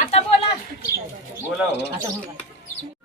आता बोला बोला हो.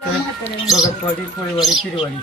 भगतवाडी, कोळेवाडी, चिरेवाडी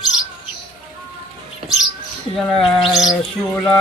याला शिवला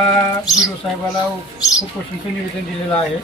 बिडो साहेबाला उपोषणचं निवेदन दिलेलं आहे.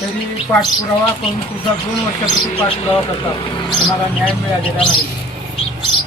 तरी पाठपुरावा करून सुद्धा 2 वर्षापासून पाठपुरावा करतात, मला न्याय मिळालेला नाही.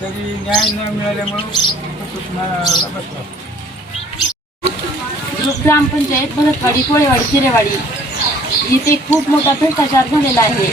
तरी न्याय न मिळाल्यामुळं उपोषणाला बसला. ग्रामपंचायत भगतवाडी, कोळेवाडी, चिरेवाडी इथे खूप मोठा भ्रष्टाचार झालेला आहे.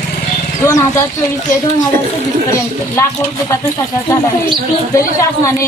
2024 ते 2026 पर्यंत लाखो रुपयाचा भ्रष्टाचार झाला आहे. तरी शासनाने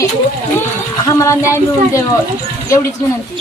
आम्हाला न्याय मिळवून द्यावं एवढीच विनंती.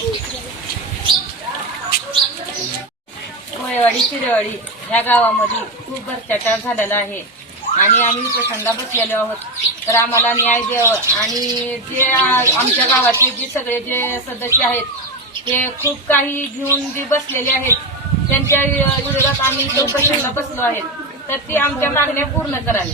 कोळेवाडी, चिरेवाडी या गावामध्ये खूप भ्रष्टाचार झालेला आहे आणि आम्ही उपोषणाला बसलेलो आहोत. तर आम्हाला न्याय द्यावं आणि जे आमच्या गावाचे जे सगळे जे सदस्य आहेत ते खूप काही घेऊन जे बसलेले आहेत त्यांच्या विरोधात आम्ही उपोषणाला बसलो आहेत. तर ते आमच्या मागण्या पूर्ण करावी.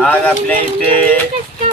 आज आपल्या इथे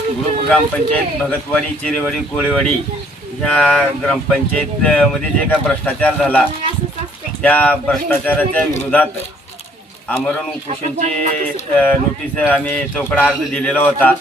ग्रुप ग्रामपंचायत भगतवाडी, चिरेवाडी, कोळेवाडी ह्या ग्रामपंचायत मध्ये जे काय भ्रष्टाचार झाला त्या भ्रष्टाचाराच्या विरोधात आमरण उपोषणची नोटीस आम्ही चौकडा अर्ज दिलेला होता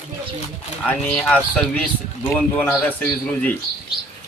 आणि आज 26/2/2026 रोजी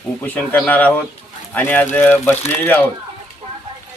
उपोषण करणार आहोत आणि आज बसलेले आहोत.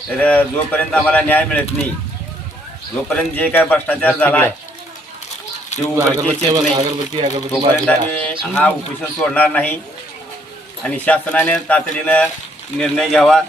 तर जोपर्यंत आम्हाला न्याय मिळत नाही, जोपर्यंत जे काय भ्रष्टाचार झाला आहे ते उघडकीस येत नाही, तोपर्यंत आम्ही हा उपोषण सोडणार नाही आणि शासनाने तातडीनं निर्णय घ्यावा.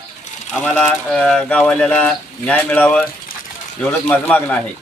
आम्हाला गाववाल्याला न्याय मिळावं एवढंच माझं मागणं आहे.